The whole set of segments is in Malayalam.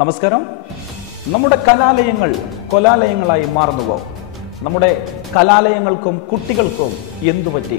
നമസ്കാരം. നമ്മുടെ കലാലയങ്ങൾ കൊലാലയങ്ങളായി മാറുന്നുവോ? നമ്മുടെ കലാലയങ്ങൾക്കും കുട്ടികൾക്കും എന്തുപറ്റി?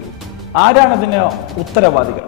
ആരാണതിന് ഉത്തരവാദികൾ?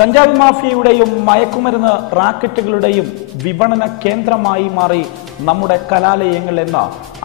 കഞ്ചാവ് മാഫിയയുടെയും മയക്കുമരുന്ന് റാക്കറ്റുകളുടെയും വിപണന കേന്ദ്രമായി മാറി നമ്മുടെ കലാലയങ്ങൾ എന്ന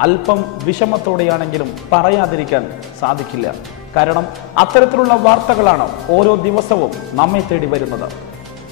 അല്പം വിഷമത്തോടെയാണെങ്കിലും പറയാതിരിക്കാൻ സാധിക്കില്ല. കാരണം അത്തരത്തിലുള്ള വാർത്തകളാണ് ഓരോ ദിവസവും നമ്മെ തേടി വരുന്നത്.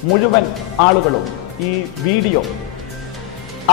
മുഴുവൻ ആളുകളും ഈ വീഡിയോ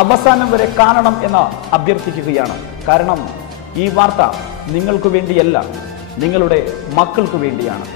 അവസാനം വരെ കാണണം എന്ന് അഭ്യർത്ഥിക്കുകയാണ്. കാരണം ഈ വാർത്ത നിങ്ങൾക്ക് വേണ്ടിയല്ല, നിങ്ങളുടെ മക്കൾക്ക് വേണ്ടിയാണ്.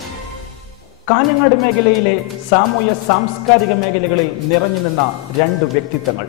കാഞ്ഞങ്ങാട് മേഖലയിലെ സാമൂഹ്യ സാംസ്കാരിക മേഖലകളിൽ നിറഞ്ഞു നിന്ന രണ്ട് വ്യക്തിത്വങ്ങൾ,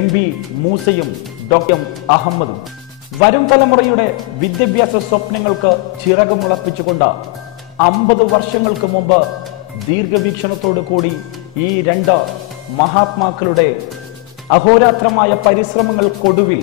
എം ബി മൂസയും ഡോക്ടർ അഹമ്മദും. വരും തലമുറയുടെ വിദ്യാഭ്യാസ സ്വപ്നങ്ങൾക്ക് ചിറകുമുളപ്പിച്ചുകൊണ്ട് 50 വർഷങ്ങൾക്ക് മുമ്പ് ദീർഘവീക്ഷണത്തോടു കൂടി ഈ രണ്ട് മഹാത്മാക്കളുടെ അഹോരാത്രമായ പരിശ്രമങ്ങൾക്കൊടുവിൽ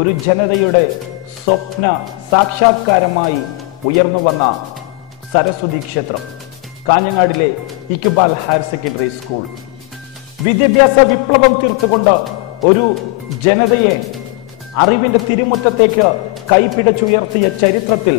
ഒരു ജനതയുടെ സ്വപ്ന സാക്ഷാത്കാരമായി ഉയർന്നു വന്ന സരസ്വതി ക്ഷേത്രം, കാഞ്ഞങ്ങാടിലെ ഇക്ബാൽ ഹയർ സെക്കൻഡറി സ്കൂൾ. വിദ്യാഭ്യാസ വിപ്ലവം തീർത്തുകൊണ്ട് ഒരു ജനതയെ അറിവിന്റെ തിരുമുറ്റത്തേക്ക് കൈപിടിച്ചുയർത്തിയ ചരിത്രത്തിൽ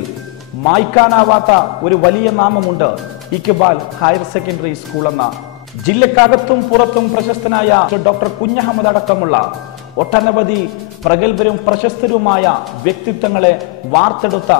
മായ്ക്കാനാവാത്ത ഒരു വലിയ നാമമുണ്ട് ഇക്ബാൽ ഹയർ സെക്കൻഡറി സ്കൂൾ എന്ന. ജില്ലക്കകത്തും പുറത്തും പ്രശസ്തനായ ഡോക്ടർ കുഞ്ഞഹമ്മദ് അടക്കമുള്ള ഒട്ടനവധി പ്രഗത്ഭരും പ്രശസ്തരുമായ വ്യക്തിത്വങ്ങളെ വാർത്തെടുത്ത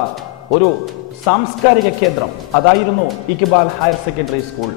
ഒരു സാംസ്കാരിക കേന്ദ്രം അതായിരുന്നു ഇക്ബാൽ ഹയർ സെക്കൻഡറി സ്കൂൾ.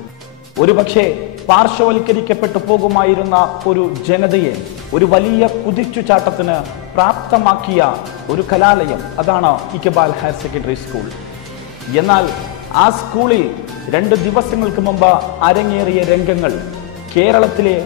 ഒരുപക്ഷെ പാർശ്വവൽക്കരിക്കപ്പെട്ടു പോകുമായിരുന്ന ഒരു ജനതയെ ഒരു വലിയ കുതിച്ചുചാട്ടത്തിന് പ്രാപ്തമാക്കിയ ഒരു കലാലയം അതാണ് ഇക്ബാൽ ഹയർ സെക്കൻഡറി സ്കൂൾ. എന്നാൽ ആ സ്കൂളിൽ 2 ദിവസങ്ങൾക്ക് മുമ്പ് അരങ്ങേറിയ രംഗങ്ങൾ കേരളത്തിലെ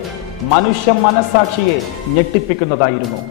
മനുഷ്യ മനസാക്ഷിയെ ഞെട്ടിപ്പിക്കുന്നതായിരുന്നു.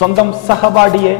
സ്വന്തം സഹപാഠിയെ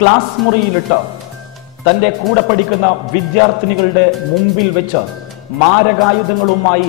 ക്ലാസ് മുറിയിലിട്ട് തന്റെ കൂടെ പഠിക്കുന്ന വിദ്യാർത്ഥിനികളുടെ മുമ്പിൽ വെച്ച് മാരകായുധങ്ങളുമായി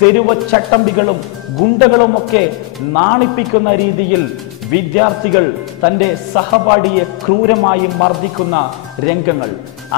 തെരുവ് ചട്ടമ്പികളും ഗുണ്ടകളുമൊക്കെ നാണിപ്പിക്കുന്ന രീതിയിൽ വിദ്യാർത്ഥികൾ തന്റെ സഹപാഠിയെ ക്രൂരമായി മർദ്ദിക്കുന്ന രംഗങ്ങൾ,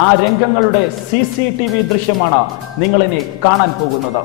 ആ രംഗങ്ങളുടെ CCTV ദൃശ്യമാണ് നിങ്ങളിനി കാണാൻ പോകുന്നത്.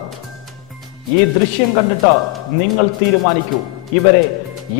ഈ ദൃശ്യം കണ്ടിട്ട് നിങ്ങൾ തീരുമാനിക്കൂ, ഇവരെ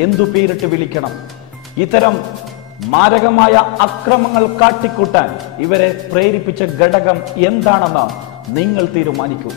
എന്തു പേരിട്ട് വിളിക്കണം? ഇത്തരം മാരകമായ അക്രമങ്ങൾ കാട്ടിക്കൂട്ടാൻ ഇവരെ പ്രേരിപ്പിച്ച ഘടകം എന്താണെന്ന് നിങ്ങൾ തീരുമാനിക്കൂ.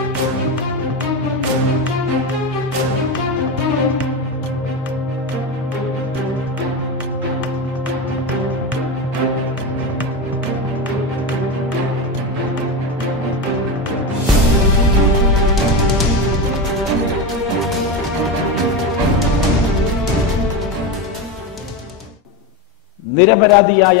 നിരപരാധിയായ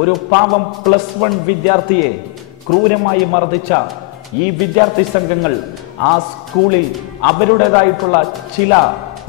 ഒരു പാവം +1 വിദ്യാർത്ഥിയെ ക്രൂരമായി മർദ്ദിച്ച ഈ വിദ്യാർത്ഥി സംഘങ്ങൾ ആ സ്കൂളിൽ അവരുടേതായിട്ടുള്ള ചില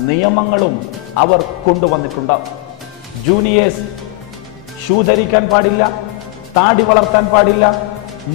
നിയമങ്ങളും അവർ കൊണ്ടുവന്നിട്ടുണ്ട്. ജൂനിയേഴ്സ് ഷൂ ധരിക്കാൻ പാടില്ല, താടി വളർത്താൻ പാടില്ല,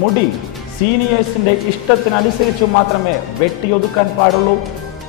മുടി സീനിയേഴ്സിന്റെ ഇഷ്ടത്തിനനുസരിച്ച് മാത്രമേ വെട്ടിയൊതുക്കാൻ പാടുള്ളൂ,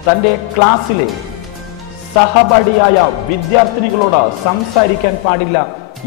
തൻ്റെ ക്ലാസ്സിലെ സഹപാഠിയായ വിദ്യാർത്ഥിനികളോട് സംസാരിക്കാൻ പാടില്ല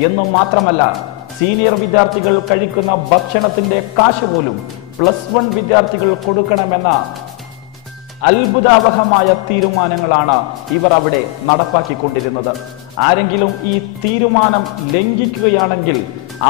എന്നു മാത്രമല്ല, സീനിയർ വിദ്യാർത്ഥികൾ കഴിക്കുന്ന ഭക്ഷണത്തിന്റെ കാശ് പോലും +1 വിദ്യാർത്ഥികൾ കൊടുക്കണമെന്ന അത്ഭുതാവഹമായ തീരുമാനങ്ങളാണ് ഇവർ അവിടെ നടപ്പാക്കിക്കൊണ്ടിരുന്നത്. ആരെങ്കിലും ഈ തീരുമാനം ലംഘിക്കുകയാണെങ്കിൽ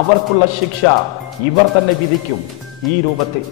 അവർക്കുള്ള ശിക്ഷ ഇവർ തന്നെ വിധിക്കും ഈ രൂപത്തിൽ.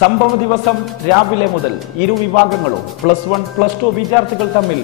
സംഭവ ദിവസം രാവിലെ മുതൽ ഇരുവിഭാഗങ്ങളും +1, +2 വിദ്യാർത്ഥികൾ തമ്മിൽ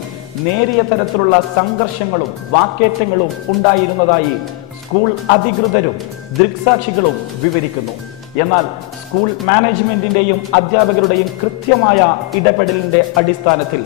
നേരിയ തരത്തിലുള്ള സംഘർഷങ്ങളും വാക്കേറ്റങ്ങളും ഉണ്ടായിരുന്നതായി സ്കൂൾ അധികൃതരും ദൃക്സാക്ഷികളും വിവരിക്കുന്നു. എന്നാൽ സ്കൂൾ മാനേജ്മെന്റിന്റെയും അധ്യാപകരുടെയും കൃത്യമായ ഇടപെടലിന്റെ അടിസ്ഥാനത്തിൽ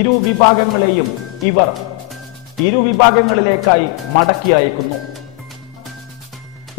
ഇരുവിഭാഗങ്ങളെയും ഇവർ ഇരുവിഭാഗങ്ങളിലേക്കായി മടക്കി അയക്കുന്നു.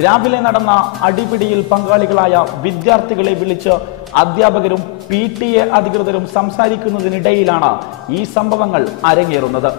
രാവിലെ നടന്ന അടിപിടിയിൽ പങ്കാളികളായ വിദ്യാർത്ഥികളെ വിളിച്ച് അധ്യാപകരും PTA അധികൃതരും സംസാരിക്കുന്നതിനിടയിലാണ് ഈ സംഭവങ്ങൾ അരങ്ങേറുന്നത്.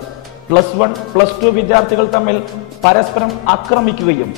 +1, +2 വിദ്യാർത്ഥികൾ തമ്മിൽ പരസ്പരം ആക്രമിക്കുകയും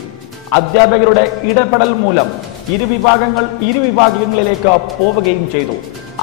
അധ്യാപകരുടെ ഇടപെടൽ മൂലം ഇരുവിഭാഗങ്ങളിലേക്ക് പോവുകയും ചെയ്തു.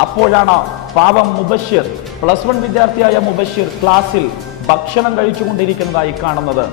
അപ്പോഴാണ് പാവം മുബഷിർ, +1 വിദ്യാർത്ഥിയായ മുബഷിർ ക്ലാസ്സിൽ ഭക്ഷണം കഴിച്ചുകൊണ്ടിരിക്കുന്നതായി കാണുന്നത്.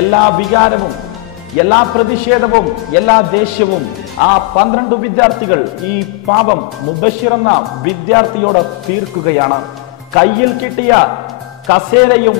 എല്ലാ വികാരവും, എല്ലാ പ്രതിഷേധവും, എല്ലാ ദേഷ്യവും ആ 12 വിദ്യാർത്ഥികൾ ഈ പാവം മുബഷിർ എന്ന വിദ്യാർത്ഥിയോട് തീർക്കുകയാണ്. കയ്യിൽ കിട്ടിയ കസേരയും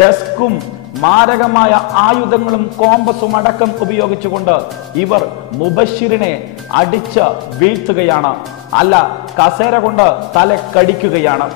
ഡെസ്കും മാരകമായ ആയുധങ്ങളും കോമ്പസും അടക്കം ഉപയോഗിച്ചുകൊണ്ട് ഇവർ മുബഷിറിനെ അടിച്ച് വീഴ്ത്തുകയാണ്. അല്ല, കസേര കൊണ്ട് തല കടിക്കുകയാണ്.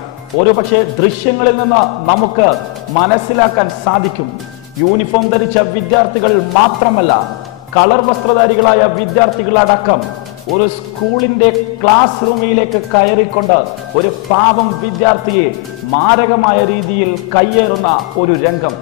ഒരുപക്ഷെ ദൃശ്യങ്ങളിൽ നിന്ന് നമുക്ക് മനസ്സിലാക്കാൻ സാധിക്കും, യൂണിഫോം ധരിച്ച വിദ്യാർത്ഥികൾ മാത്രമല്ല, കളർ വസ്ത്രധാരികളായ വിദ്യാർത്ഥികളടക്കം ഒരു സ്കൂളിന്റെ ക്ലാസ് റൂമിലേക്ക് കയറിക്കൊണ്ട് ഒരു പാവം വിദ്യാർത്ഥിയെ മാരകമായ രീതിയിൽ കയ്യേറുന്ന ഒരു രംഗം.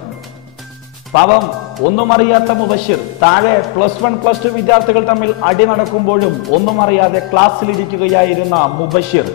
പാവം ഒന്നും അറിയാത്ത മുബഷിർ താഴെ +1, +2 വിദ്യാർത്ഥികൾ തമ്മിൽ അടി നടക്കുമ്പോഴും ഒന്നും അറിയാതെ ക്ലാസ്സിലിരിക്കുകയായിരുന്ന മുബഷിർ,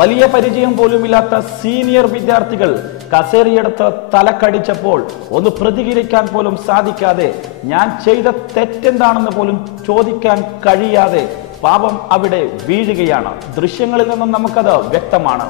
വലിയ പരിചയം പോലുമില്ലാത്ത സീനിയർ വിദ്യാർത്ഥികൾ കസേരയെടുത്ത് തലക്കടിച്ചപ്പോൾ ഒന്ന് പ്രതികരിക്കാൻ പോലും സാധിക്കാതെ, ഞാൻ ചെയ്ത തെറ്റെന്താണെന്ന് പോലും ചോദിക്കാൻ കഴിയാതെ പാവം അവിടെ വീഴുകയാണ്. ദൃശ്യങ്ങളിൽ നിന്നും നമുക്കത് വ്യക്തമാണ്.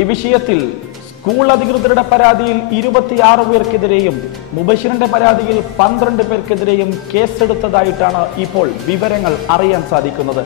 ഈ വിഷയത്തിൽ സ്കൂൾ അധികൃതരുടെ പരാതിയിൽ 26 പേർക്കെതിരെയും മുബഷിറിന്റെ പരാതിയിൽ 12 പേർക്കെതിരെയും കേസെടുത്തതായിട്ടാണ് ഇപ്പോൾ വിവരങ്ങൾ അറിയാൻ സാധിക്കുന്നത്.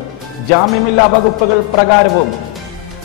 ജാമ്യമില്ലാ വകുപ്പുകൾ പ്രകാരവും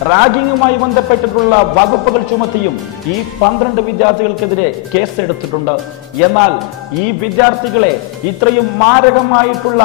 റാഗിങ്ങുമായി ബന്ധപ്പെട്ടിട്ടുള്ള വകുപ്പുകൾ ചുമത്തിയും ഈ 12 വിദ്യാർത്ഥികൾക്കെതിരെ കേസെടുത്തിട്ടുണ്ട്. എന്നാൽ ഈ വിദ്യാർത്ഥികളെ, ഇത്രയും മാരകമായിട്ടുള്ള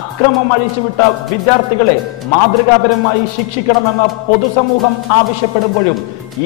അക്രമം അഴിച്ചുവിട്ട വിദ്യാർത്ഥികളെ മാതൃകാപരമായി ശിക്ഷിക്കണമെന്ന് പൊതുസമൂഹം ആവശ്യപ്പെടുമ്പോഴും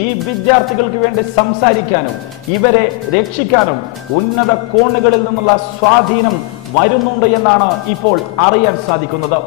ഈ വിദ്യാർത്ഥികൾക്ക് വേണ്ടി സംസാരിക്കാനും ഇവരെ രക്ഷിക്കാനും ഉന്നത കോണുകളിൽ നിന്നുള്ള സ്വാധീനം വരുന്നുണ്ട് എന്നാണ് ഇപ്പോൾ അറിയാൻ സാധിക്കുന്നത്.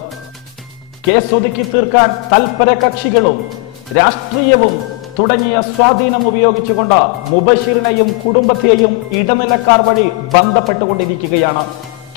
കേസ് ഒതുക്കി തീർക്കാൻ തൽപര കക്ഷികളും രാഷ്ട്രീയവും തുടങ്ങിയ സ്വാധീനം ഉപയോഗിച്ചുകൊണ്ട് മുബഷിറിനെയും കുടുംബത്തെയും ഇടനിലക്കാർ വഴി ബന്ധപ്പെട്ടുകൊണ്ടിരിക്കുകയാണ്.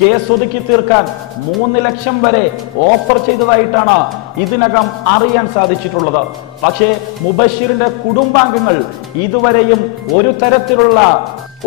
കേസ് ഒതുക്കി തീർക്കാൻ 3 ലക്ഷം വരെ ഓഫർ ചെയ്തതായിട്ടാണ് ഇതിനകം അറിയാൻ സാധിച്ചിട്ടുള്ളത്. പക്ഷേ മുബഷിറിന്റെ കുടുംബാംഗങ്ങൾ ഇതുവരെയും ഒരു തരത്തിലുള്ള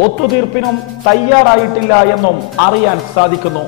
ഒത്തുതീർപ്പിനും തയ്യാറായിട്ടില്ല എന്നും അറിയാൻ സാധിക്കുന്നു.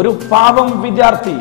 ഒരു പാവം വിദ്യാർത്ഥി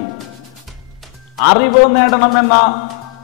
അറിവ് നേടണമെന്ന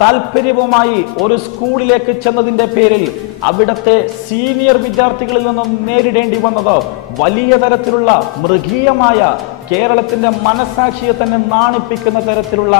താല്പര്യവുമായി ഒരു സ്കൂളിലേക്ക് ചെന്നതിന്റെ പേരിൽ അവിടുത്തെ സീനിയർ വിദ്യാർത്ഥികളിൽ നിന്നും നേരിടേണ്ടി വന്നത് വലിയ തരത്തിലുള്ള മൃഗീയമായ, കേരളത്തിന്റെ മനസാക്ഷിയെ തന്നെ നാണിപ്പിക്കുന്ന തരത്തിലുള്ള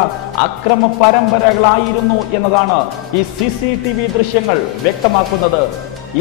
അക്രമ പരമ്പരകളായിരുന്നു എന്നതാണ് ഈ CCTV ദൃശ്യങ്ങൾ വ്യക്തമാക്കുന്നത്.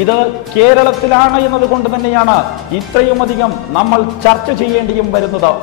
ഇത് കേരളത്തിലാണ് എന്നതുകൊണ്ട് തന്നെയാണ് ഇത്രയും അധികം നമ്മൾ ചർച്ച ചെയ്യേണ്ടിയും വരുന്നത്.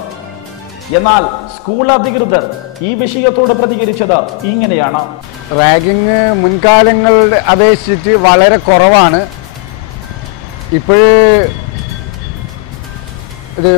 എന്നാൽ സ്കൂൾ അധികൃതർ ഈ വിഷയത്തോട് പ്രതികരിച്ചത് ഇങ്ങനെയാണ്. റാഗിങ് മുൻകാലങ്ങളുടെ അപേക്ഷിച്ച് വളരെ കുറവാണ്. ഇത്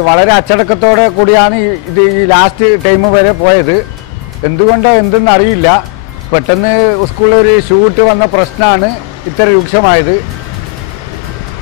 വളരെ അച്ചടക്കത്തോടെ കൂടിയാണ് ഈ ലാസ്റ്റ് ടൈം വരെ പോയത്. എന്തെന്നറിയില്ല, പെട്ടെന്ന് സ്കൂളിൽ ഒരു ഷൂട്ട് വന്ന പ്രശ്നമാണ് ഇത്ര രൂക്ഷമായത്.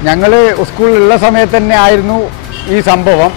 ഞങ്ങൾ സ്കൂളിലുള്ള സമയത്ത് തന്നെ ആയിരുന്നു ഈ സംഭവം.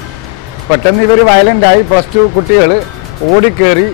പെട്ടെന്ന് ഇവർ വയലൻ്റായി +2 കുട്ടികൾ ഓടിക്കേറി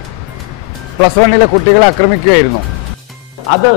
+1 കുട്ടികളെ ആക്രമിക്കുകയായിരുന്നു. അത്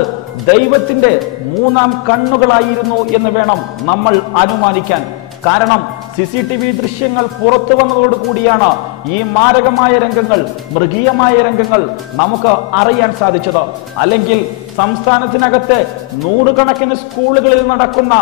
ദൈവത്തിന്റെ മൂന്നാം കണ്ണുകളായിരുന്നു എന്ന് വേണം നമ്മൾ അനുമാനിക്കാൻ. കാരണം CCTV ദൃശ്യങ്ങൾ പുറത്തു വന്നതോടുകൂടിയാണ് ഈ മാരകമായ രംഗങ്ങൾ, മൃഗീയമായ രംഗങ്ങൾ നമുക്ക് അറിയാൻ സാധിച്ചത്. അല്ലെങ്കിൽ സംസ്ഥാനത്തിനകത്തെ 100 കണക്കിന് സ്കൂളുകളിൽ നടക്കുന്ന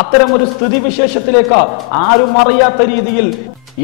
അത്തരമൊരു സ്ഥിതിവിശേഷത്തിലേക്ക് ആരും അറിയാത്ത രീതിയിൽ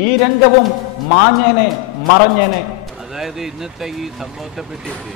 ഈ രംഗവും മാഞ്ഞേനെ, മറഞ്ഞേനെ. അതായത് ഇന്നത്തെ ഈ സംഭവത്തെ പറ്റിയിട്ട്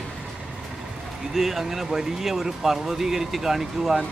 ഇത് അങ്ങനെ വലിയ ഒരു പർവ്വതീകരിച്ച് കാണിക്കുവാൻ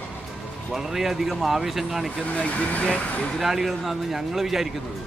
വളരെയധികം ആവേശം കാണിക്കുന്ന ഇതിൻ്റെ എതിരാളികൾ എന്നാണ് ഞങ്ങൾ വിചാരിക്കുന്നത്.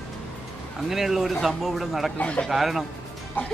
അങ്ങനെയുള്ള ഒരു സംഭവം ഇവിടെ നടക്കുന്നുണ്ട്. കാരണം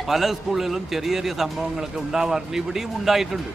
പല സ്കൂളുകളിലും ചെറിയ ചെറിയ സംഭവങ്ങളൊക്കെ ഉണ്ടാവാറുണ്ട്. ഇവിടെയും ഉണ്ടായിട്ടുണ്ട്,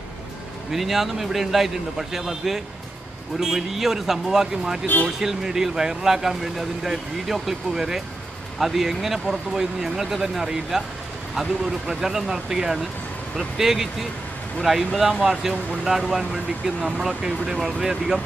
മിനിഞ്ഞാന്നും ഇവിടെ ഉണ്ടായിട്ടുണ്ട്. പക്ഷേ അത് ഒരു വലിയ ഒരു സംഭവമാക്കി മാറ്റി സോഷ്യൽ മീഡിയയിൽ വൈറലാക്കാൻ വേണ്ടി അതിൻ്റെ വീഡിയോ ക്ലിപ്പ് വരെ അത് എങ്ങനെ പുറത്തു പോയെന്ന് ഞങ്ങൾക്ക് തന്നെ അറിയില്ല. അത് ഒരു പ്രചരണം നടത്തുകയാണ്. പ്രത്യേകിച്ച് ഒരു 50ാം വാർഷികം കൊണ്ടാടുവാൻ വേണ്ടിക്ക് നമ്മളൊക്കെ ഇവിടെ വളരെയധികം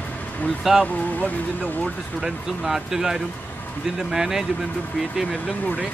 ഉത്സാഹപൂർവ്വം ഇതിൻ്റെ ഓൾഡ് സ്റ്റുഡൻസും നാട്ടുകാരും ഇതിൻ്റെ മാനേജ്മെൻറ്റും PTAയും എല്ലാം കൂടെ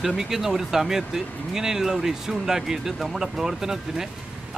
ശ്രമിക്കുന്ന ഒരു സമയത്ത് ഇങ്ങനെയുള്ള ഒരു ഇഷ്യൂ ഉണ്ടാക്കിയിട്ട് നമ്മുടെ പ്രവർത്തനത്തിന്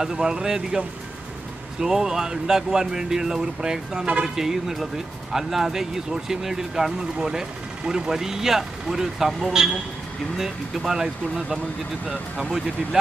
അത് വളരെയധികം സ്ലോ ഉണ്ടാക്കുവാൻ വേണ്ടിയുള്ള ഒരു പ്രയത്നമാണ് അവർ ചെയ്യുന്നുള്ളത്. അല്ലാതെ ഈ സോഷ്യൽ മീഡിയയിൽ കാണുന്നത് പോലെ ഒരു വലിയ ഒരു സംഭവമൊന്നും ഇന്ന് ഇക്ബാൽ ഹൈസ്കൂളിനെ സംഭവിച്ചിട്ടില്ല.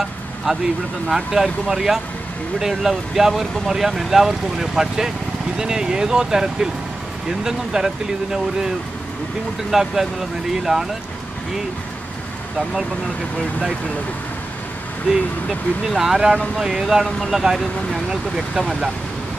അത് ഇവിടുത്തെ നാട്ടുകാർക്കും അറിയാം, ഇവിടെയുള്ള അധ്യാപകർക്കും അറിയാം, എല്ലാവർക്കും അറിയാം. പക്ഷേ ഇതിനെ ഏതോ തരത്തിൽ, എന്തെങ്കിലും തരത്തിൽ ഇതിനെ ഒരു ബുദ്ധിമുട്ടുണ്ടാക്കുക എന്നുള്ള നിലയിലാണ് ഈ സന്ദർഭങ്ങളൊക്കെ ഇപ്പോൾ ഉണ്ടായിട്ടുള്ളത്. ഇതിൻ്റെ പിന്നിൽ ആരാണെന്നോ ഏതാണെന്നുള്ള കാര്യമൊന്നും ഞങ്ങൾക്ക് വ്യക്തമല്ല.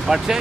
പക്ഷേ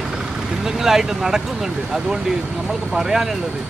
എന്തെങ്കിലുമായിട്ട് നടക്കുന്നുണ്ട്. അതുകൊണ്ട് നമ്മൾക്ക് പറയാനുള്ളത്,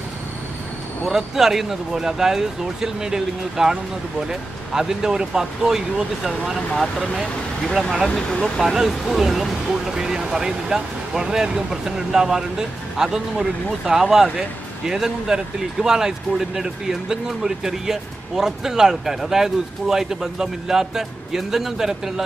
പുറത്ത് അറിയുന്നത് പോലെ, അതായത് സോഷ്യൽ മീഡിയയിൽ നിങ്ങൾ കാണുന്നത് പോലെ അതിൻ്റെ ഒരു 10-20% മാത്രമേ ഇവിടെ നടന്നിട്ടുള്ളൂ. പല സ്കൂളുകളിലും, സ്കൂളിൻ്റെ പേര് ഞാൻ പറയുന്നില്ല, വളരെയധികം പ്രശ്നങ്ങൾ ഉണ്ടാവാറുണ്ട്. അതൊന്നും ഒരു ന്യൂസ് ആവാതെ ഏതെങ്കിലും തരത്തിൽ ഇക്ബാൽ ഹൈസ്കൂളിൻ്റെ അടുത്ത് എന്തെങ്കിലും ഒരു ചെറിയ പുറത്തുള്ള ആൾക്കാർ, അതായത് സ്കൂളുമായിട്ട് ബന്ധമില്ലാത്ത എന്തെങ്കിലും തരത്തിലുള്ള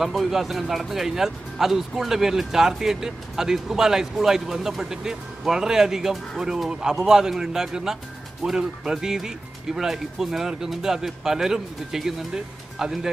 സംഭവ വികാസങ്ങൾ നടന്നു കഴിഞ്ഞാൽ അത് സ്കൂളിൻ്റെ പേരിൽ ചാർത്തിയിട്ട് അത് ഇക്ബാൽ ഹൈസ്കൂളുമായിട്ട് ബന്ധപ്പെട്ടിട്ട് വളരെയധികം ഒരു അപവാദങ്ങൾ ഉണ്ടാക്കുന്ന ഒരു പ്രതീതി ഇവിടെ ഇപ്പോൾ നിലനിൽക്കുന്നുണ്ട്. അത് പലരും ഇത് ചെയ്യുന്നുണ്ട്. അതിൻ്റെ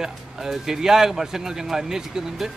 ശരിയായ വശങ്ങൾ ഞങ്ങൾ അന്വേഷിക്കുന്നുണ്ട്.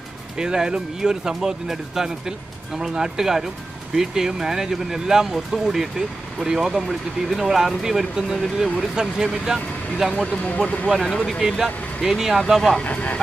ഏതായാലും ഈ ഒരു സംഭവത്തിൻ്റെ അടിസ്ഥാനത്തിൽ നമ്മൾ നാട്ടുകാരും PTAയും മാനേജ്മെൻറ്റും എല്ലാം ഒത്തുകൂടിയിട്ട് ഒരു യോഗം വിളിച്ചിട്ട് ഇതിന് ഒരു അറുതി വരുത്തുന്നതിൽ ഒരു സംശയമില്ല. ഇതങ്ങോട്ട് മുമ്പോട്ട് പോകാൻ അനുവദിക്കുകയില്ല. ഇനി അഥവാ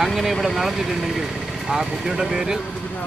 അങ്ങനെ ഇവിടെ നടന്നിട്ടുണ്ടെങ്കിൽ ആ കുട്ടിയുടെ പേരിൽ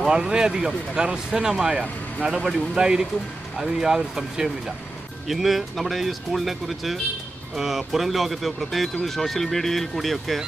വളരെയധികം കർശനമായ നടപടി ഉണ്ടായിരിക്കും. അതിന് യാതൊരു സംശയവുമില്ല. ഇന്ന് നമ്മുടെ ഈ സ്കൂളിനെ കുറിച്ച് പുറം ലോകത്ത്, പ്രത്യേകിച്ചും സോഷ്യൽ മീഡിയയിൽ കൂടിയൊക്കെ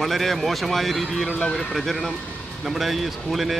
വളരെ മോശമായ രീതിയിലുള്ള ഒരു പ്രചരണം നമ്മുടെ ഈ സ്കൂളിനെ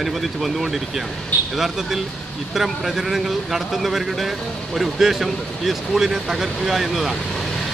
അനുബന്ധിച്ച് വന്നുകൊണ്ടിരിക്കുകയാണ്. യഥാർത്ഥത്തിൽ ഇത്തരം പ്രചരണങ്ങൾ നടത്തുന്നവരുടെ ഒരു ഉദ്ദേശം ഈ സ്കൂളിനെ തകർക്കുക എന്നതാണ്.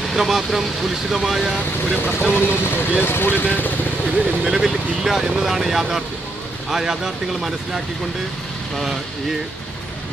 ഇത്രമാത്രം കുലുഷിതമായ ഒരു പ്രശ്നമൊന്നും ഈ സ്കൂളിന് നിലവിൽ ഇല്ല എന്നതാണ് യാഥാർത്ഥ്യം. ആ യാഥാർത്ഥ്യങ്ങൾ മനസ്സിലാക്കിക്കൊണ്ട് ഈ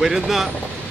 വരുന്ന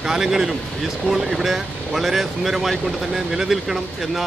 കാലങ്ങളിലും ഈ സ്കൂൾ ഇവിടെ വളരെ സുന്ദരമായിക്കൊണ്ട് തന്നെ നിലനിൽക്കണം എന്ന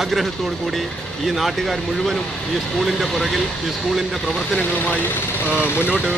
ആഗ്രഹത്തോടു കൂടി ഈ നാട്ടുകാർ മുഴുവനും ഈ സ്കൂളിൻ്റെ പുറകിൽ, ഈ സ്കൂളിൻ്റെ പ്രവർത്തനങ്ങളുമായി മുന്നോട്ട്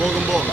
പോകുമ്പോൾ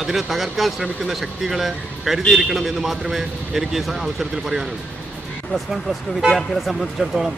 അതിനെ തകർക്കാൻ ശ്രമിക്കുന്ന ശക്തികളെ കരുതിയിരിക്കണം എന്ന് മാത്രമേ എനിക്ക് ഈ അവസരത്തിൽ പറയാനുള്ളൂ. +1, +2 വിദ്യാർത്ഥികളെ സംബന്ധിച്ചിടത്തോളം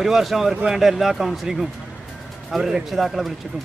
ഒരു വർഷം അവർക്ക് വേണ്ട എല്ലാ കൗൺസിലിങ്ങും അവരുടെ രക്ഷിതാക്കളെ വിളിച്ചിട്ടും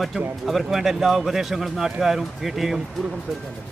മറ്റും അവർക്ക് വേണ്ട എല്ലാ ഉപദേശങ്ങളും നാട്ടുകാരും PTAയും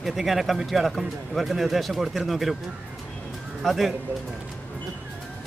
യതീംഖാന കമ്മിറ്റി അടക്കം ഇവർക്ക് നിർദ്ദേശം കൊടുത്തിരുന്നെങ്കിലും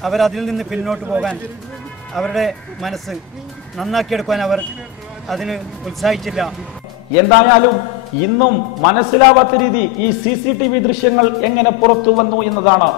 അവരതിൽ നിന്ന് പിന്നോട്ട് പോകാൻ, അവരുടെ മനസ്സ് നന്നാക്കിയെടുക്കാൻ അവർ അതിന് ഉത്സാഹിച്ചില്ല. എന്തായാലും ഇന്നും മനസ്സിലാവാത്ത രീതി ഈ CCTV ദൃശ്യങ്ങൾ എങ്ങനെ പുറത്തു വന്നു എന്നതാണ്.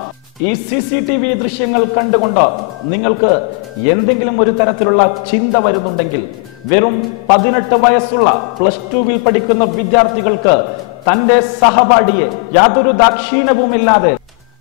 ഈ CCTV ദൃശ്യങ്ങൾ കണ്ടുകൊണ്ട് നിങ്ങൾക്ക് എന്തെങ്കിലും ഒരു തരത്തിലുള്ള ചിന്ത വരുന്നുണ്ടെങ്കിൽ, വെറും 18 വയസ്സുള്ള +2 പഠിക്കുന്ന വിദ്യാർത്ഥികൾക്ക് തന്റെ സഹപാഠിയെ യാതൊരു ദാക്ഷിണ്യവുമില്ലാതെ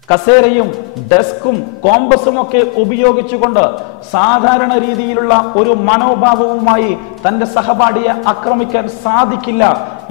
കസേരയും ഡെസ്കും കോമ്പസും ഒക്കെ ഉപയോഗിച്ചുകൊണ്ട് സാധാരണ രീതിയിലുള്ള ഒരു മനോഭാവവുമായി തന്റെ സഹപാഠിയെ ആക്രമിക്കാൻ സാധിക്കില്ല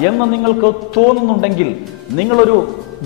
എന്ന് നിങ്ങൾക്ക് തോന്നുന്നുണ്ടെങ്കിൽ നിങ്ങളൊരു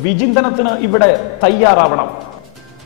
വിചിന്തനത്തിന് ഇവിടെ തയ്യാറാവണം.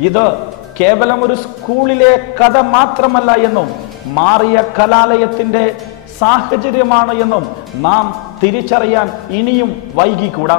ഇത് കേവലം ഒരു സ്കൂളിലെ കഥ മാത്രമല്ല എന്നും മാറിയ കലാലയത്തിന്റെ സാഹചര്യമാണ് എന്നും നാം തിരിച്ചറിയാൻ ഇനിയും വൈകിക്കൂടാ.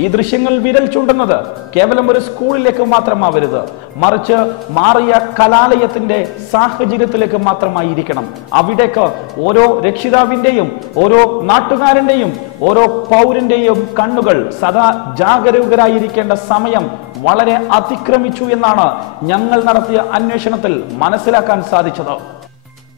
ഈ ദൃശ്യങ്ങൾ വിരൽ ചൂണ്ടുന്നത് കേവലം ഒരു സ്കൂളിലേക്ക് മാത്രമാവരുത്, മറിച്ച് മാറിയ കലാലയത്തിന്റെ സാഹചര്യത്തിലേക്ക് മാത്രമായിരിക്കണം. അവിടേക്ക് ഓരോ രക്ഷിതാവിന്റെയും ഓരോ നാട്ടുകാരന്റെയും ഓരോ പൗരന്റെയും കണ്ണുകൾ സദാ ജാഗരൂകരായിരിക്കേണ്ട സമയം വളരെ അതിക്രമിച്ചു എന്നാണ് ഞങ്ങൾ നടത്തിയ അന്വേഷണത്തിൽ മനസ്സിലാക്കാൻ സാധിച്ചത്.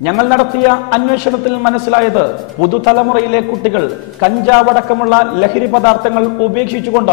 ഞങ്ങൾ നടത്തിയ അന്വേഷണത്തിൽ മനസ്സിലായത് പുതുതലമുറയിലെ കുട്ടികൾ കഞ്ചാവടക്കമുള്ള ലഹരി പദാർത്ഥങ്ങൾ ഉപേക്ഷിച്ചുകൊണ്ട്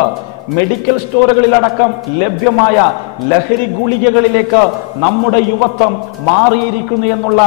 മെഡിക്കൽ സ്റ്റോറുകളിലടക്കം ലഭ്യമായ ലഹരി ഗുളികകളിലേക്ക് നമ്മുടെ യുവത്വം മാറിയിരിക്കുന്നു എന്നുള്ള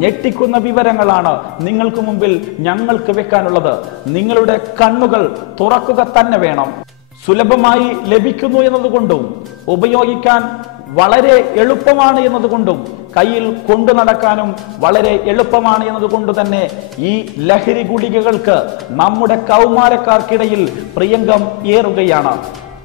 ഞെട്ടിക്കുന്ന വിവരങ്ങളാണ് നിങ്ങൾക്ക് മുമ്പിൽ ഞങ്ങൾക്ക് വെക്കാനുള്ളത്. നിങ്ങളുടെ കണ്ണുകൾ തുറക്കുക തന്നെ വേണം. സുലഭമായി ലഭിക്കുന്നു എന്നതുകൊണ്ടും ഉപയോഗിക്കാൻ വളരെ എളുപ്പമാണ് എന്നതുകൊണ്ടും കയ്യിൽ കൊണ്ടു നടക്കാനും വളരെ എളുപ്പമാണ് എന്നതുകൊണ്ട് തന്നെ ഈ ലഹരി ഗുളികകൾക്ക് നമ്മുടെ കൗമാരക്കാർക്കിടയിൽ പ്രിയങ്കം ഏറുകയാണ്.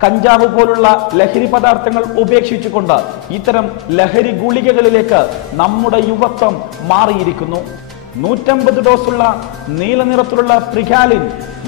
കഞ്ചാവ് പോലുള്ള ലഹരി പദാർത്ഥങ്ങൾ ഉപേക്ഷിച്ചുകൊണ്ട് ഇത്തരം ലഹരി ഗുളികകളിലേക്ക് നമ്മുടെ യുവത്വം മാറിയിരിക്കുന്നു. 150 ഡോസുള്ള നീല നിറത്തിലുള്ള പ്രിഗാലിൻ,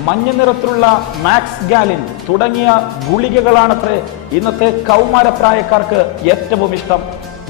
മഞ്ഞ നിറത്തിലുള്ള മാക്സ് ഗാലിൻ തുടങ്ങിയ ഗുളികകളാണത്രേ ഇന്നത്തെ കൗമാരപ്രായക്കാർക്ക് ഏറ്റവും ഇഷ്ടം.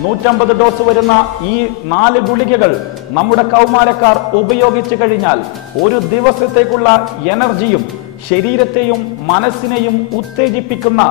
150 ഡോസ് വരുന്ന ഈ 4 ഗുളികകൾ നമ്മുടെ കൗമാരക്കാർ ഉപയോഗിച്ചു കഴിഞ്ഞാൽ ഒരു ദിവസത്തേക്കുള്ള എനർജിയും ശരീരത്തെയും മനസ്സിനെയും ഉത്തേജിപ്പിക്കുന്ന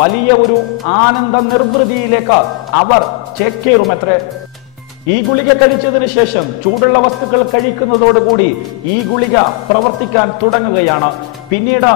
വലിയ ഒരു ആനന്ദ നിർവൃതിയിലേക്ക് അവർ ചേക്കേറുമത്രേ. ഈ ഗുളിക കഴിച്ചതിന് ശേഷം ചൂടുള്ള വസ്തുക്കൾ കഴിക്കുന്നതോടുകൂടി ഈ ഗുളിക പ്രവർത്തിക്കാൻ തുടങ്ങുകയാണ്. പിന്നീട്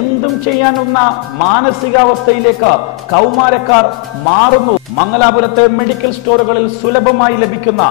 എന്തും ചെയ്യാനുള്ള മാനസികാവസ്ഥയിലേക്ക് കൗമാരക്കാർ മാറുന്നു. മംഗലാപുരത്തെ മെഡിക്കൽ സ്റ്റോറുകളിൽ സുലഭമായി ലഭിക്കുന്ന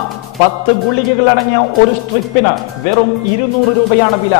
10 ഗുളികകൾ അടങ്ങിയ ഒരു സ്ട്രിപ്പിന് വെറും 200 രൂപയാണ് വില.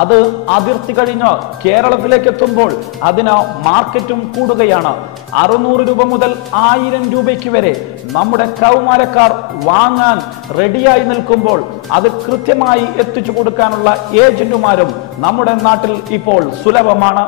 അത് അതിർത്തി കഴിഞ്ഞ് കേരളത്തിലേക്ക് എത്തുമ്പോൾ അതിന് മാർക്കറ്റും കൂടുകയാണ്. 600 രൂപ മുതൽ 1000 രൂപയ്ക്ക് വരെ നമ്മുടെ കൗമാരക്കാർ വാങ്ങാൻ റെഡിയായി നിൽക്കുമ്പോൾ അത് കൃത്യമായി എത്തിച്ചു കൊടുക്കാനുള്ള ഏജന്റുമാരും നമ്മുടെ നാട്ടിൽ ഇപ്പോൾ സുലഭമാണ്.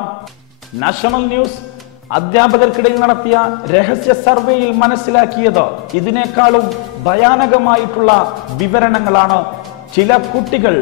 നാഷണൽ ന്യൂസ് അധ്യാപകർക്കിടയിൽ നടത്തിയ രഹസ്യ സർവേയിൽ മനസ്സിലാക്കിയത് ഇതിനേക്കാളും ഭയാനകമായിട്ടുള്ള വിവരണങ്ങളാണ്. ചില കുട്ടികൾ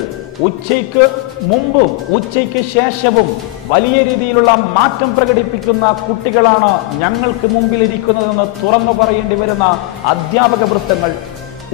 ഉച്ചയ്ക്ക് മുമ്പും ഉച്ചയ്ക്ക് ശേഷവും വലിയ രീതിയിലുള്ള മാറ്റം പ്രകടിപ്പിക്കുന്ന കുട്ടികളാണ് ഞങ്ങൾക്ക് മുമ്പിൽ ഇരിക്കുന്നതെന്ന് തുറന്നു പറയേണ്ടി വരുന്ന അധ്യാപക വൃത്തങ്ങൾ.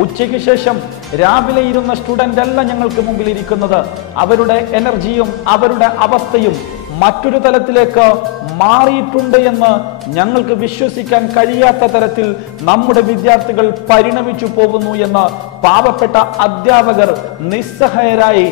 ഉച്ചയ്ക്ക് ശേഷം രാവിലെ ഇരുന്ന സ്റ്റുഡന്റ് അല്ല ഞങ്ങൾക്ക് മുമ്പിൽ ഇരിക്കുന്നത്. അവരുടെ എനർജിയും അവരുടെ അവസ്ഥയും മറ്റൊരു തലത്തിലേക്ക് മാറിയിട്ടുണ്ട് എന്ന് ഞങ്ങൾക്ക് വിശ്വസിക്കാൻ കഴിയാത്ത തരത്തിൽ നമ്മുടെ വിദ്യാർത്ഥികൾ പരിണമിച്ചു പോകുന്നു എന്ന് പാവപ്പെട്ട അധ്യാപകർ നിസ്സഹായരായി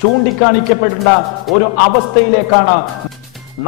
ചൂണ്ടിക്കാണിക്കപ്പെടേണ്ട ഒരു അവസ്ഥയിലേക്കാണ്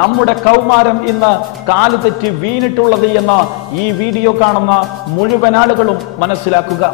നമ്മുടെ കൗമാരം ഇന്ന് കാലുതെറ്റി വീണിട്ടുള്ളത് എന്ന് ഈ വീഡിയോ കാണുന്ന മുഴുവൻ ആളുകളും മനസ്സിലാക്കുക.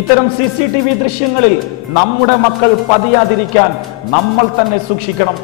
ഇത്തരം CCTV ദൃശ്യങ്ങളിൽ നമ്മുടെ മക്കൾ പതിയാതിരിക്കാൻ നമ്മൾ തന്നെ സൂക്ഷിക്കണം.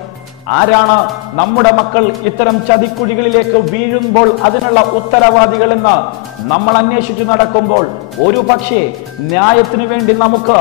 ആരാണ് നമ്മുടെ മക്കൾ ഇത്തരം ചതിക്കുഴികളിലേക്ക് വീഴുമ്പോൾ അതിനുള്ള ഉത്തരവാദികൾ എന്ന് നമ്മൾ അന്വേഷിച്ചു നടക്കുമ്പോൾ ഒരു പക്ഷേ ന്യായത്തിനു വേണ്ടി നമുക്ക്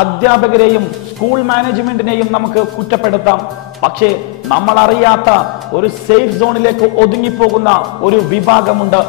അധ്യാപകരെയും സ്കൂൾ മാനേജ്മെന്റിനെയും നമുക്ക് കുറ്റപ്പെടുത്താം. പക്ഷേ നമ്മൾ അറിയാത്ത ഒരു സേഫ് സോണിലേക്ക് ഒതുങ്ങിപ്പോകുന്ന ഒരു വിഭാഗമുണ്ട്.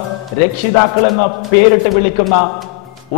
രക്ഷിതാക്കൾ എന്ന് പേരിട്ട് വിളിക്കുന്ന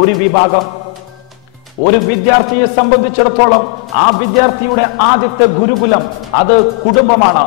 ഒരു വിഭാഗം. ഒരു വിദ്യാർത്ഥിയെ സംബന്ധിച്ചിടത്തോളം ആ വിദ്യാർത്ഥിയുടെ ആദ്യത്തെ ഗുരുകുലം അത് കുടുംബമാണ്.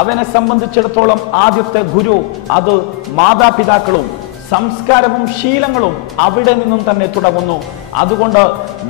അവനെ സംബന്ധിച്ചിടത്തോളം ആദ്യത്തെ ഗുരു അത് മാതാപിതാക്കളും സംസ്കാരവും ശീലങ്ങളും അവിടെ നിന്നും തന്നെ തുടങ്ങുന്നു. അതുകൊണ്ട്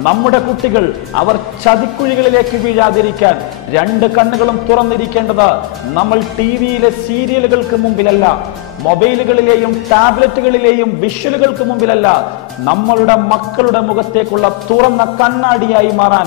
നമ്മുടെ കുട്ടികൾ അവർ ചതിക്കുഴികളിലേക്ക് വീഴാതിരിക്കാൻ 2 കണ്ണുകളും തുറന്നിരിക്കേണ്ടത് നമ്മൾ ടിവിയിലെ സീരിയലുകൾക്ക് മുമ്പിലല്ല, മൊബൈലുകളിലെയും ടാബ്ലറ്റുകളിലെയും വിഷ്വലുകൾക്ക് മുമ്പിലല്ല, നമ്മളുടെ മക്കളുടെ മുഖത്തേക്കുള്ള തുറന്ന കണ്ണാടിയായി മാറാൻ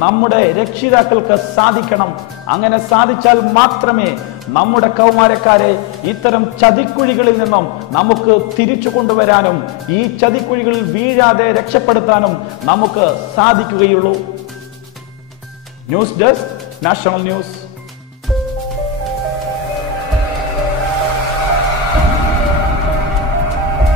നമ്മുടെ രക്ഷിതാക്കൾക്ക് സാധിക്കണം. അങ്ങനെ സാധിച്ചാൽ മാത്രമേ നമ്മുടെ കൗമാരക്കാരെ ഇത്തരം ചതിക്കുഴികളിൽ നിന്നും നമുക്ക് തിരിച്ചു കൊണ്ടുവരാനും ഈ ചതിക്കുഴികളിൽ വീഴാതെ രക്ഷപ്പെടുത്താനും നമുക്ക് സാധിക്കുകയുള്ളൂ. News desk national news.